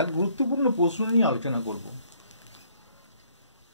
একটা গুরুত্বপূর্ণ প্রশ্ন নিয়ে আলোচনা করব।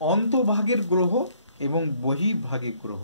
অন্তভাগের গ্রহ এবং বহির্ভাগের গ্রহ।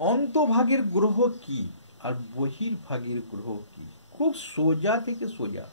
অন্তভাগের গ্রহ কি আর বহির্ভাগের গ্রহ কি? খুব সোজা থেকে সোজা।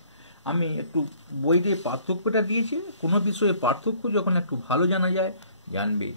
আমি একটু বইতে পার্থক্যটা দিয়েছি। কোনো বিষয়ে পার্থক্য যখন একটু ভালো জানা যায়, জানবে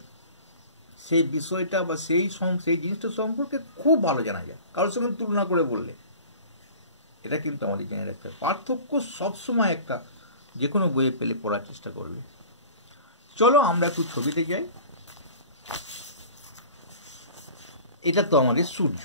সেই বিষয়টা বা সেই জিনিসটা সম্পর্কে খুব ভালো জানা যায় কারোর সঙ্গে তুলনা করে বললে। এটা কিন্তু আমাদের জেনে রাখতে হবে। পার্থক্য সবসময় একটা যে কোনো বইয়ে পেলে পড়ার চেষ্টা করবে। চলো আমরা একটু ছবিতে যাই। এটা তো আমাদের সূর্য,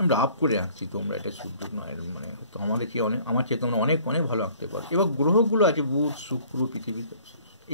আমরা আপ করে আঁকছি, তোমরা এটা সূর্য নয়, মানে তো আমাদের চেয়ে অনেক, আমার চেয়ে তোমরা অনেক অনেক ভালো আঁকতে পারো। এবার গ্রহগুলো আছে বুধ, শুক্র, পৃথিবী,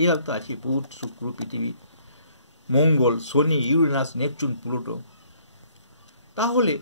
এইভাবে তো আছে বুধ, শুক্র, পৃথিবী, মঙ্গল, শনি, ইউরেনাস, নেপচুন, প্লুটো। তাহলে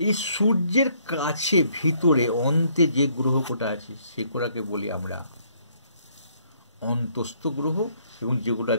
এই সূর্যের কাছে ভিতরে অন্তে যে গ্রহ কোটা আছে সে কোটাকে বলি আমরা অন্তস্থ গ্রহ, এবং যেগুলো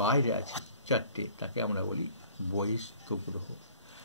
বাইরে আছে চারটে তাকে আমরা বলি বহিস্থ গ্রহ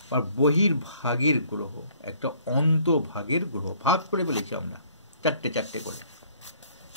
বা বহির্ভাগের গ্রহ। একটা অন্তভাগের গ্রহ ভাগ করে বলেছি আমরা চারটে চারটে করে।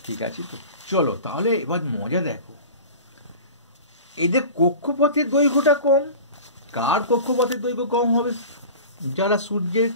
ঠিক আছে তো, চলো তাহলে এবার মজা দেখো। এদের কক্ষপথের দৈর্ঘ্যটা কম। কার কক্ষপথের দৈর্ঘ্য কম হবে? যারা সূর্যের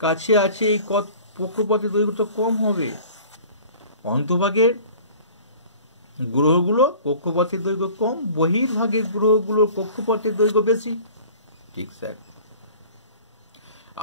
কাছে আছে এই কক্ষপথের দৈর্ঘ্যটা কম হবে। অন্তভাগের গ্রহগুলো কক্ষপথের দৈর্ঘ্য কম, বহির্ভাগের গ্রহগুলোর কক্ষপথের দৈর্ঘ্য বেশি। ঠিক স্যার।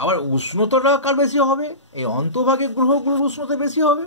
আবার উষ্ণতাটা কার বেশি হবে? এই অন্তভাগের গ্রহগুলোর উষ্ণতা বেশি হবে,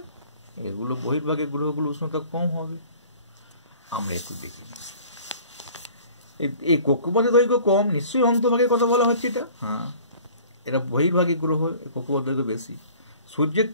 এগুলো বহির্ভাগের গ্রহগুলোর উষ্ণতা কম হবে। আমরা একটু দেখি। এই কক্ষপথের দৈর্ঘ্য কম, নিশ্চয়ই অন্তভাগের কথা বলা হচ্ছে এটা। হ্যাঁ, এটা বহির্ভাগের গ্রহ, কক্ষপথ দৈর্ঘ্য বেশি। সূর্যের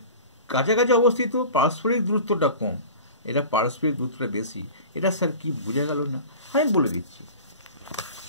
কাছাকাছি অবস্থিত, পারস্পরিক দূরত্বটা কম, এটা পারস্পরিক দূরত্বটা বেশি। এটা স্যার কি বোঝা গেল না? আমি বলে দিচ্ছি।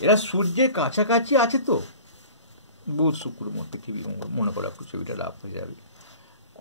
এরা সূর্যের কাছাকাছি আছে তো, বুধ, শুক্র, পৃথিবী, মঙ্গল, মনে করো একটু ছবিটা লাভ হয়ে যাবে।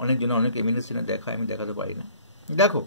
অনেকজন অনেক এমিনেশনে দেখায়, আমি দেখাতে পারি না। দেখো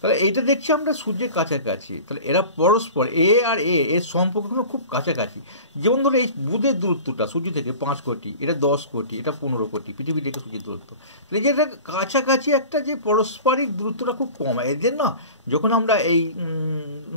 তাহলে এইটা দেখছি আমরা সূর্যের কাছাকাছি, তাহলে এরা পরস্পর এ আর এর সম্পর্কগুলো খুব কাছাকাছি। যেমন ধরো এই বুধের দূরত্বটা সূর্য থেকে 5 কোটি, এটা 10 কোটি, এটা 15 কোটি, পৃথিবী থেকে সূর্যের দূরত্ব। তাহলে যেটা কাছাকাছি একটা যে পারস্পরিক দূরত্বটা খুব কম। এদের না যখন আমরা এই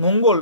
মঙ্গল,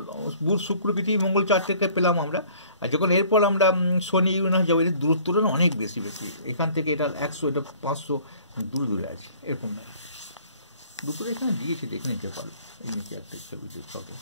বুধ, শুক্র, পৃথিবী, মঙ্গল চারটেকে পেলাম আমরা, আর যখন এরপর আমরা শনি, ইউরেনাস যাবো, এদের দূরত্বটা না অনেক বেশি বেশি। এখান থেকে এটা 100, এটা 500 দূরে দূরে আছে, এরকম না। দুপুরে এখানে দিয়েছি, দেখে নিতে পারো, এই নিচে একটা ছবি হবে।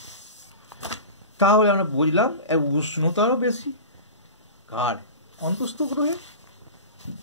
তাহলে আমরা বুঝলাম উষ্ণতারও বেশি কার? অন্তস্থ গ্রহে।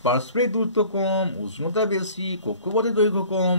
পারস্পরিক দূরত্ব কম, উষ্ণতা বেশি, কক্ষপথের দৈর্ঘ্য কম,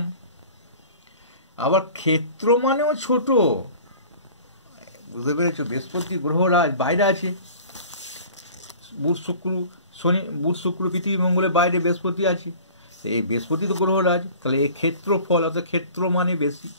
আবার ক্ষেত্র মানেও ছোট। বুঝতে পেরেছ? বৃহস্পতি গ্রহরাজ বাইরে আছে, বুধ, শুক্র, শনি, বুধ, শুক্র, পৃথিবী, মঙ্গলের বাইরে বৃহস্পতি আছে। এই বৃহস্পতি তো গ্রহরাজ, তাহলে এই ক্ষেত্রফল অর্থাৎ ক্ষেত্র মানে বেশি,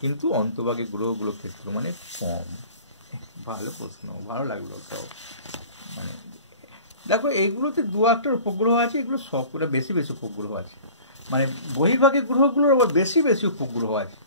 কিন্তু অন্তভাগের গ্রহগুলো ক্ষেত্র মানে কম। ভালো প্রশ্ন, ভালো লাগলো। তো মানে দেখো এইগুলোতে 2-1টার উপগ্রহ আছে, এগুলো সবগুলো বেশি বেশি উপগ্রহ আছে। মানে বহির্ভাগের গ্রহগুলোর আবার বেশি বেশি উপগ্রহ আছে।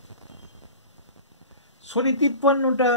শনি 53টা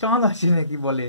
চাঁদ আছে নাকি বলে,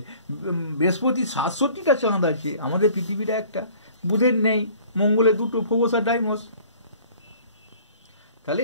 বৃহস্পতি 67টা চাঁদ আছে, আমাদের পৃথিবীটা একটা, বুধের নেই, মঙ্গলে 2টো, ফোবস আর ডাইমস। তাহলে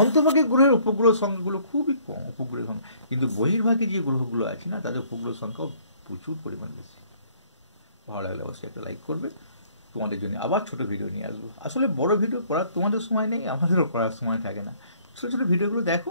অন্তভাগের গ্রহের উপগ্রহ সংখ্যাগুলো খুবই কম, উপগ্রহের সংখ্যা। কিন্তু বহির্ভাগে যে গ্রহগুলো আছে না, তাদের উপগ্রহ সংখ্যাও প্রচুর পরিমাণ বেশি। ভালো লাগলে অবশ্যই একটা লাইক করবে। তোমাদের জন্য আবার ছোট ভিডিও নিয়ে আসবো। আসলে বড় ভিডিও করার তোমাদের সময় নেই, আমাদেরও করার সময় থাকে না। ছোটো ছোটো ভিডিওগুলো দেখো,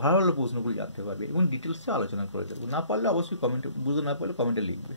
ভালো ভালো প্রশ্নগুলো জানতে পারবে এবং ডিটেলসে আলোচনা করে দেবো। না পারলে অবশ্যই কমেন্টে, বুঝতে না পারলে কমেন্টে লিখবে।